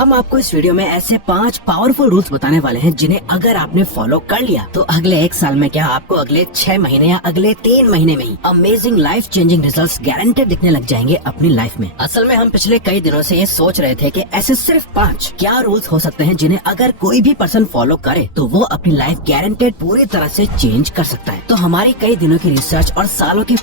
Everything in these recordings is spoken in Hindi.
हम आपको इस वीडियो में ऐसे 5 पावरफुल रूल्स बताने वाले हैं जिन्हें अगर आपने फॉलो कर लिया तो अगले 1 साल में क्या आपको अगले 6 महीने या अगले 3 महीने में ही amazing life changing results guaranteed दिखने लग जाएंगे अपनी लाइफ में। असल में हम पिछले कई दिनों से ये सोच रहे थे कि ऐसे सिर्फ 5 क्या रूल्स हो सकते हैं जिन्हें अगर कोई भी पर्सन फॉलो करे तो वो अपनी लाइफ गारंटेड पूरी तरह से चेंज कर सकता है। तो हमारी कई दिनों की रिसर्च और सालों की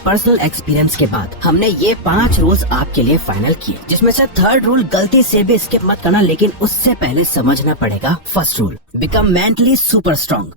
पर्सनल एक्सपीरियंस के बाद हमने ये 5 रूल्स आपके लिए फाइनल किए, जिसमें से 3rd रूल गलती से भी स्किप मत करना, लेकिन उससे पहले समझना पड़ेगा 1st rule, become mentally super strong.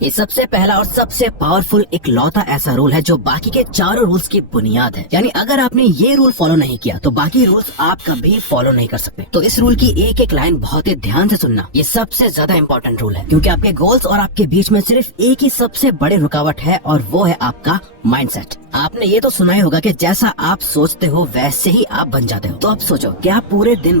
ये सबसे पहला और सबसे पावरफुल इकलौता ऐसा रूल है जो बाकी के 4 रूल्स की बुनियाद है। यानी अगर आपने ये रूल फॉलो नहीं किया तो बाकी रूल्स आप कभी फॉलो नहीं कर सकते। तो इस रूल की एक एक लाइन बहुत ही ध्यान से सुनना, ये सबसे ज्यादा इम्पोर्टेंट रूल है, क्योंकि आपके गोल्स और आपके बीच में सिर्फ एक ही सबसे बड़ी रुकावट है और वो है आपका माइंडसेट। आपने ये तो सुना ही होगा कि जैसा आप सोचते हो वैसे ही आप बन जाते हो। तो अब सोचो कि आप पूरे दिन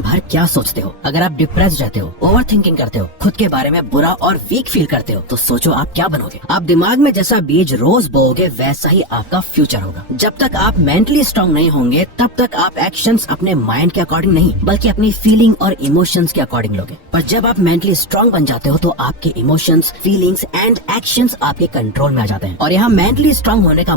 भर क्या सोचते हो। अगर आप डिप्रेस्ड रहते हो, ओवर थिंकिंग करते हो, खुद के बारे में बुरा और वीक फील करते हो, तो सोचो आप क्या बनोगे। आप दिमाग में जैसा बीज रोज बोओगे वैसा ही आपका फ्यूचर होगा। जब तक आप मेंटली स्ट्रांग नहीं होंगे तब तक आप एक्शंस अपने माइंड के अकॉर्डिंग नहीं बल्कि अपनी फीलिंग और इमोशंस के अकॉर्डिंग लोगे। पर जब आप मेंटली स्ट्रांग बन जाते हो तो आपके इमोशंस, फीलिंग्स एंड एक्शंस आपके कंट्रोल में आ जाते हैं। और यहाँ मेंटली स्ट्रांग होने का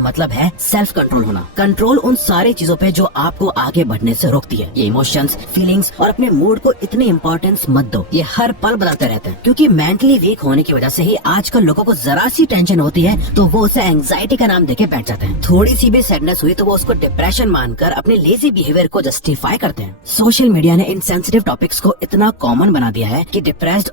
मतलब है सेल्फ कंट्रोल होना। कंट्रोल उन सारी चीजों पे जो आपको आगे बढ़ने से रोकती है। ये इमोशंस, फीलिंग्स और अपने मूड को इतनी इम्पोर्टेंस मत दो, ये हर पल बदलते रहते हैं। क्योंकि मेंटली वीक होने की वजह से ही आजकल लोगों को जरा सी टेंशन होती है तो वो उसे एंजाइटी का नाम देके बैठ जाते हैं। थोड़ी सी भी सैडनेस हुई तो वो उसको डिप्रेशन मानकर अपने लेजी बिहेवियर को जस्टिफाई करते हैं। सोशल मीडिया ने इन सेंसिटिव टॉपिक्स को इतना कॉमन बना दिया है कि डिप्रेस्ड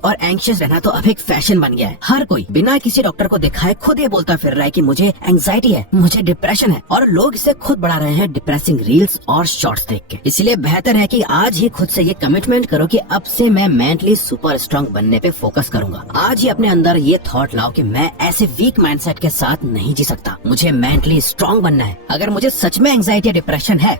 और एंग्शियस रहना तो अब एक फैशन बन गया है। हर कोई बिना किसी डॉक्टर को दिखाए खुद ये बोलता फिर रहा है कि मुझे एंजाइटी है, मुझे डिप्रेशन है, और लोग इसे खुद बढ़ा रहे हैं डिप्रेसिंग रील्स और शॉर्ट्स देख के। इसलिए बेहतर है कि आज ही खुद से ये कमिटमेंट करो कि अब से मैं मेंटली सुपर स्ट्रांग बनने पे फोकस करूंगा। आज ही अपने अंदर ये थॉट लाओ कि मैं ऐसे वीक माइंडसेट के साथ नहीं जी सकता, मुझे मेंटली स्ट्रांग बनना है। अगर मुझे सच में एंजाइटी या डिप्रेशन है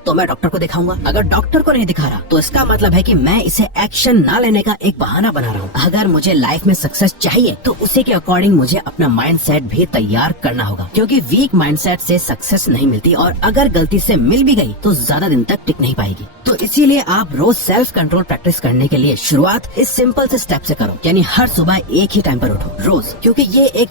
तो मैं डॉक्टर को दिखाऊंगा। अगर डॉक्टर को नहीं दिखा रहा तो इसका मतलब है कि मैं इसे एक्शन ना लेने का एक बहाना बना रहा हूँ। अगर मुझे लाइफ में सक्सेस चाहिए तो उसी के अकॉर्डिंग मुझे अपना माइंडसेट भी तैयार करना होगा, क्योंकि वीक माइंडसेट से सक्सेस नहीं मिलती और अगर गलती से मिल भी गई तो ज्यादा दिन तक टिक नहीं पाएगी। तो इसीलिए आप रोज सेल्फ कंट्रोल प्रैक्टिस करने के लिए शुरुआत इस सिंपल से स्टेप से करो, यानी हर सुबह एक ही टाइम पर उठो रोज, क्योंकि ये एक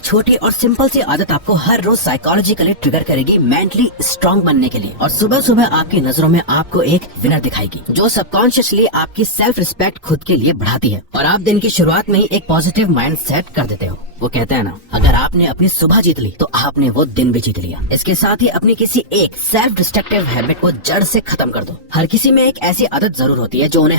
छोटी और सिंपल सी आदत आपको हर रोज साइकोलॉजिकली ट्रिगर करेगी मेंटली स्ट्रांग बनने के लिए। और सुबह सुबह आपकी नजरों में आपको एक विनर दिखाएगी जो सबकॉन्शियसली आपकी सेल्फ रिस्पेक्ट खुद के लिए बढ़ाती है और आप दिन की शुरुआत में ही एक पॉजिटिव माइंड सेट कर देते हो। वो कहते हैं ना, अगर आपने अपनी सुबह जीत ली तो आपने वो दिन भी जीत लिया। इसके साथ ही अपनी किसी एक सेल्फ डिस्ट्रक्टिव हैबिट को जड़ से खत्म कर दो। हर किसी में एक ऐसी आदत जरूर होती है जो उन्हें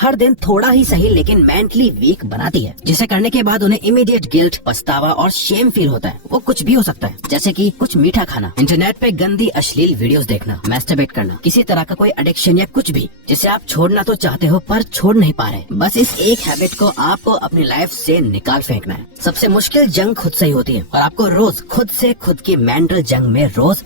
हर दिन थोड़ा ही सही लेकिन मेंटली वीक बनाती है, जिसे करने के बाद उन्हें इमीडिएट गिल्ट, पछतावा और शेम फील होता है। वो कुछ भी हो सकता है, जैसे कि कुछ मीठा खाना, इंटरनेट पे गंदी अश्लील वीडियोस देखना, मैस्टरबेट करना, किसी तरह का कोई एडिक्शन या कुछ भी जिसे आप छोड़ना तो चाहते हो पर छोड़ नहीं पा रहे। बस इस एक हैबिट को आपको अपनी लाइफ से निकाल फेंकना है। सबसे मुश्किल जंग खुद से ही होती है और आपको रोज खुद से खुद की मेंटल जंग में रोज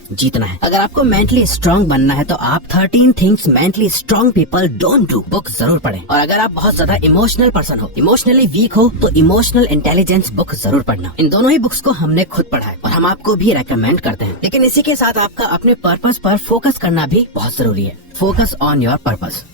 जीतना है। अगर आपको मेंटली स्ट्रांग बनना है तो आप 13 things mentally strong people don't do book जरूर पढ़ें। और अगर आप बहुत ज्यादा इमोशनल पर्सन हो, इमोशनली वीक हो, तो इमोशनल इंटेलिजेंस बुक जरूर पढ़ना। इन दोनों ही बुक्स को हमने खुद पढ़ा है और हम आपको भी रेकमेंड करते हैं। लेकिन इसी के साथ आपका अपने पर्पस पर फोकस करना भी बहुत जरूरी है। Focus on your purpose.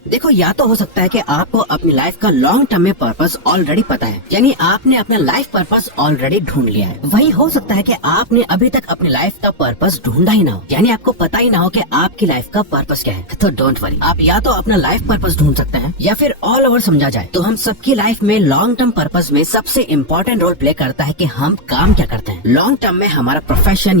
देखो, या तो हो सकता है कि आपको अपनी लाइफ का लॉन्ग टर्म में पर्पस ऑलरेडी पता है, यानी आपने अपना लाइफ पर्पस ऑलरेडी ढूंढ लिया है। वही हो सकता है कि आपने अभी तक अपनी लाइफ का पर्पस ढूंढा ही ना हो, यानी आपको पता ही ना हो कि आपकी लाइफ का पर्पस क्या है। तो डोंट वरी, आप या तो अपना लाइफ पर्पस ढूंढ सकते हैं या फिर ऑल ओवर समझा जाए तो हम सबकी लाइफ में लॉन्ग टर्म पर्पस में सबसे इम्पोर्टेंट रोल प्ले करता है कि हम काम क्या करते हैं। लॉन्ग टर्म में हमारा प्रोफेशन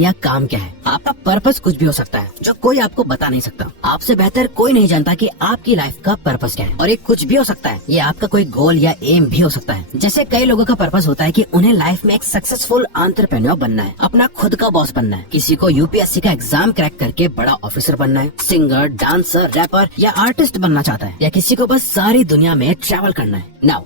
या काम क्या है। आपका पर्पस कुछ भी हो सकता है जो कोई आपको बता नहीं सकता। आपसे बेहतर कोई नहीं जानता कि आपकी लाइफ का पर्पस क्या है। और ये कुछ भी हो सकता है, ये आपका कोई गोल या एम भी हो सकता है। जैसे कई लोगों का पर्पस होता है कि उन्हें लाइफ में एक सक्सेसफुल एंटरप्रेन्योर बनना है, अपना खुद का बॉस बनना है, किसी को यूपीएससी का एग्जाम क्रैक करके बड़ा ऑफिसर बनना है, सिंगर, डांसर, रैपर या आर्टिस्ट बनना चाहता है, या किसी को बस सारी दुनिया में ट्रैवल करना है। नाउ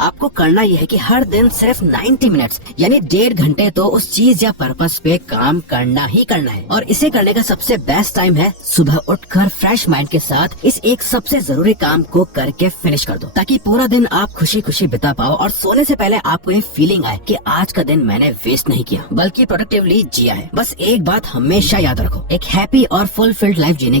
आपको करना यह है कि हर दिन सिर्फ 90 मिनट्स यानी 1.5 घंटे तो उस चीज या पर्पस पे काम करना ही करना है। और इसे करने का सबसे बेस्ट टाइम है सुबह उठकर फ्रेश माइंड के साथ इस एक सबसे जरूरी काम को करके फिनिश कर दो, ताकि पूरा दिन आप खुशी खुशी बिता पाओ और सोने से पहले आपको ये फीलिंग आए कि आज का दिन मैंने वेस्ट नहीं किया बल्कि प्रोडक्टिवली जिया है। बस एक बात हमेशा याद रखो, एक हैप्पी और फुलफिल्ड लाइफ जीने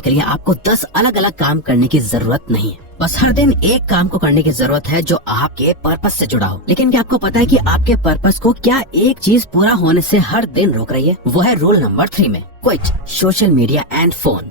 के लिए आपको 10 अलग अलग काम करने की जरूरत नहीं है। बस हर दिन एक काम को करने की जरूरत है जो आपके पर्पस से जुड़ा हो। लेकिन क्या आपको पता है कि आपके पर्पस को क्या एक चीज पूरा होने से हर दिन रोक रही है? वो है रूल नंबर 3 में, quit social media and phone.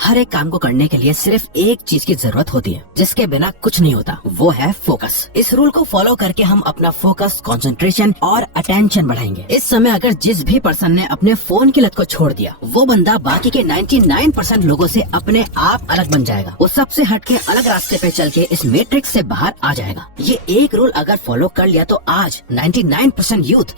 हर एक काम को करने के लिए सिर्फ एक चीज की जरूरत होती है जिसके बिना कुछ नहीं होता, वो है फोकस। इस रूल को फॉलो करके हम अपना फोकस, कंसंट्रेशन और अटेंशन बढ़ाएंगे। इस समय अगर जिस भी पर्सन ने अपने फोन की लत को छोड़ दिया, वो बंदा बाकी के 99% लोगों से अपने आप अलग बन जाएगा। वो सबसे हटके अलग रास्ते पे चल के इस मैट्रिक्स से बाहर आ जाएगा। ये एक रूल अगर फॉलो कर लिया तो आज 99% यूथ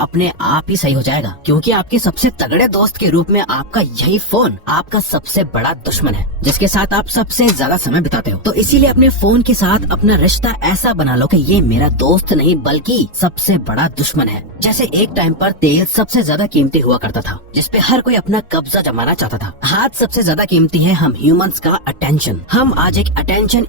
अपने आप ही सही हो जाएगा, क्योंकि आपके सबसे तगड़े दोस्त के रूप में आपका यही फोन आपका सबसे बड़ा दुश्मन है, जिसके साथ आप सबसे ज्यादा समय बिताते हो। तो इसीलिए अपने फोन के साथ अपना रिश्ता ऐसा बना लो कि ये मेरा दोस्त नहीं बल्कि सबसे बड़ा दुश्मन है। जैसे एक टाइम पर तेल सबसे ज्यादा कीमती हुआ करता था, जिसपे हर कोई अपना कब्जा जमाना चाहता था। आज सबसे ज्यादा कीमती है हम ह्यूमंस का अटेंशन। हम आज एक अटेंशन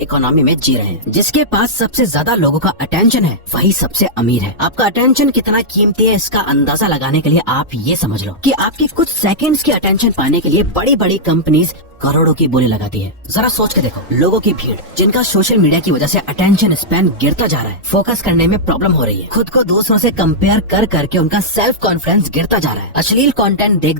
इकोनॉमी में जी रहे हैं। जिसके पास सबसे ज्यादा लोगों का अटेंशन है वही सबसे अमीर है। आपका अटेंशन कितना कीमती है इसका अंदाजा लगाने के लिए आप ये समझ लो कि आपकी कुछ सेकंड्स की अटेंशन पाने के लिए बड़ी बड़ी कंपनीज करोड़ों की बोली लगाती है। जरा सोच के देखो, लोगों की भीड़ जिनका सोशल मीडिया की वजह से अटेंशन स्पैन गिरता जा रहा है, फोकस करने में प्रॉब्लम हो रही है, खुद को दूसरों से कंपेयर कर करके उनका सेल्फ कॉन्फिडेंस गिरता जा रहा है, अश्लील कंटेंट देख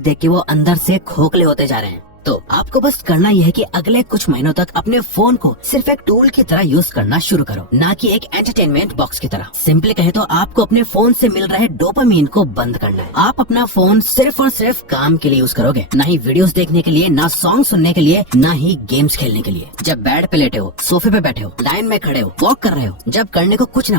देख के वो अंदर से खोखले होते जा रहे हैं। तो आपको बस करना यह है कि अगले कुछ महीनों तक अपने फोन को सिर्फ एक टूल की तरह यूज करना शुरू करो, ना कि एक एंटरटेनमेंट बॉक्स की तरह। सिंपली कहे तो आपको अपने फोन से मिल रहे डोपामीन को बंद करना है। आप अपना फोन सिर्फ और सिर्फ काम के लिए यूज करोगे, ना ही वीडियोस देखने के लिए, ना सॉन्ग सुनने के लिए, ना ही गेम्स खेलने के लिए। जब बेड पे लेटे हो, सोफे पे बैठे हो, लाइन में खड़े हो, वॉक कर रहे हो, जब करने को कुछ ना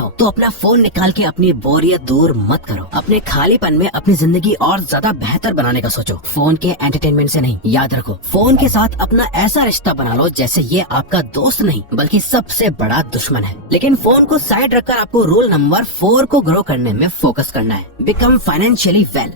हो तो अपना फोन निकाल के अपनी बोरियत दूर मत करो। अपने खालीपन में अपनी जिंदगी और ज्यादा बेहतर बनाने का सोचो, फोन के एंटरटेनमेंट से नहीं। याद रखो, फोन के साथ अपना ऐसा रिश्ता बना लो जैसे ये आपका दोस्त नहीं बल्कि सबसे बड़ा दुश्मन है। लेकिन फोन को साइड रखकर आपको रूल नंबर 4 को ग्रो करने में फोकस करना है, बिकम फाइनेंशियली वेल।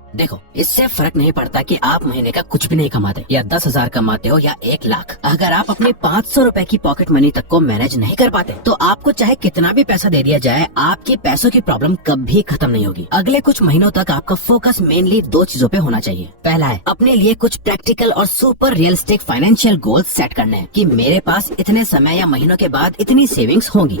देखो, इससे फर्क नहीं पड़ता कि आप महीने का कुछ भी नहीं कमाते या 10,000 कमाते हो या 1 लाख। अगर आप अपने 500 रुपए की पॉकेट मनी तक को मैनेज नहीं कर पाते तो आपको चाहे कितना भी पैसा दे दिया जाए, आपकी पैसों की प्रॉब्लम कभी खत्म नहीं होगी। अगले कुछ महीनों तक आपका फोकस मेनली 2 चीजों पे होना चाहिए। पहला है अपने लिए कुछ प्रैक्टिकल और super realistic financial goal set करने हैं कि मेरे पास इतने समय या महीनों के बाद इतनी सेविंग्स होंगी।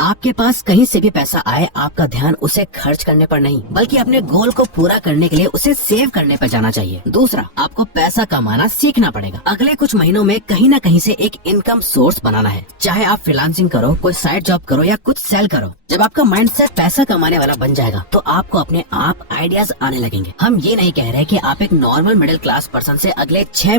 आपके पास कहीं से भी पैसा आए, आपका ध्यान उसे खर्च करने पर नहीं बल्कि अपने गोल को पूरा करने के लिए उसे सेव करने पर जाना चाहिए। दूसरा, आपको पैसा कमाना सीखना पड़ेगा। अगले कुछ महीनों में कहीं न कहीं से एक इनकम सोर्स बनाना है, चाहे आप फ्रीलांसिंग करो, कोई साइड जॉब करो या कुछ सेल करो। जब आपका माइंडसेट पैसा कमाने वाला बन जाएगा तो आपको अपने आप आइडियाज आने लगेंगे। हम ये नहीं कह रहे कि आप एक नॉर्मल मिडिल क्लास पर्सन से अगले 6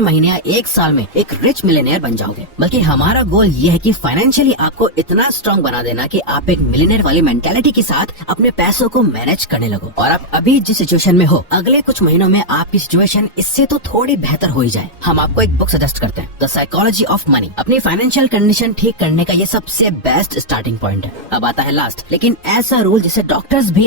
महीने या 1 साल में एक रिच मिलियनेयर बन जाओगे, बल्कि हमारा गोल ये है कि फाइनेंशियली आपको इतना स्ट्रॉन्ग बना देना कि आप एक मिलियनेयर वाली मेंटालिटी के साथ अपने पैसों को मैनेज करने लगो। और आप अभी जिस सिचुएशन में हो, अगले कुछ महीनों में आपकी सिचुएशन इससे तो थोड़ी बेहतर हो ही जाए। हम आपको एक बुक सजेस्ट करते हैं, द साइकोलॉजी ऑफ मनी। अपनी फाइनेंशियल कंडीशन ठीक करने का ये सबसे बेस्ट स्टार्टिंग पॉइंट है। अब आता है लास्ट, लेकिन ऐसा रूल जिसे डॉक्टर्स भी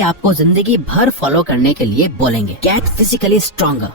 आपको जिंदगी भर फॉलो करने के लिए बोलेंगे, गेट फिजिकली स्ट्रॉन्गर।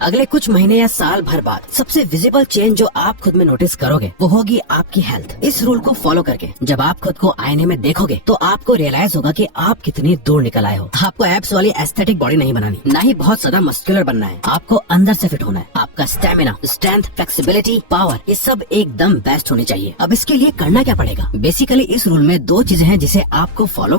अगले कुछ महीने या साल भर बाद सबसे विजिबल चेंज जो आप खुद में नोटिस करोगे वो होगी आपकी हेल्थ। इस रूल को फॉलो करके जब आप खुद को आईने में देखोगे तो आपको रियलाइज होगा कि आप कितनी दूर निकल आए हो। आपको एब्स वाली एस्थेटिक बॉडी नहीं बनानी, ना ही बहुत ज्यादा मस्कुलर बनना है। आपको अंदर से फिट होना है। आपका स्टेमिना, स्ट्रेंथ, फ्लेक्सिबिलिटी, पावर, ये सब एकदम बेस्ट होनी चाहिए। अब इसके लिए करना क्या पड़ेगा? बेसिकली इस रूल में 2 चीजें हैं जिसे आपको फॉलो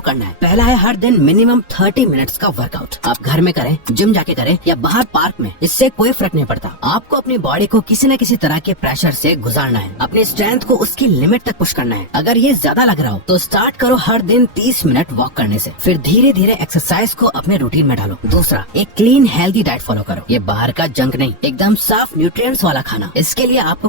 करना है। पहला है हर दिन मिनिमम 30 मिनट्स का वर्कआउट। आप घर में करें, जिम जाके करें या बाहर पार्क में, इससे कोई फर्क नहीं पड़ता। आपको अपनी बॉडी को किसी न किसी तरह के प्रेशर से गुजारना है। अपनी स्ट्रेंथ को उसकी लिमिट तक पुश करना है। अगर ये ज्यादा लग रहा हो तो स्टार्ट करो हर दिन 30 मिनट वॉक करने से, फिर धीरे धीरे एक्सरसाइज को अपने रूटीन में डालो। दूसरा, एक क्लीन हेल्दी डाइट फॉलो करो। ये बाहर का जंक नहीं, एकदम साफ न्यूट्रिएंट्स वाला खाना। इसके लिए आपको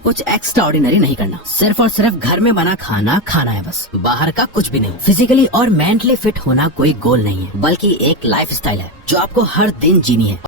कुछ एक्स्ट्रा ऑर्डिनरी नहीं करना, सिर्फ और सिर्फ घर में बना खाना खाना है बस, बाहर का कुछ भी नहीं। फिजिकली और मेंटली फिट होना कोई गोल नहीं है बल्कि एक लाइफ स्टाइल है जो आपको हर दिन जीनी है।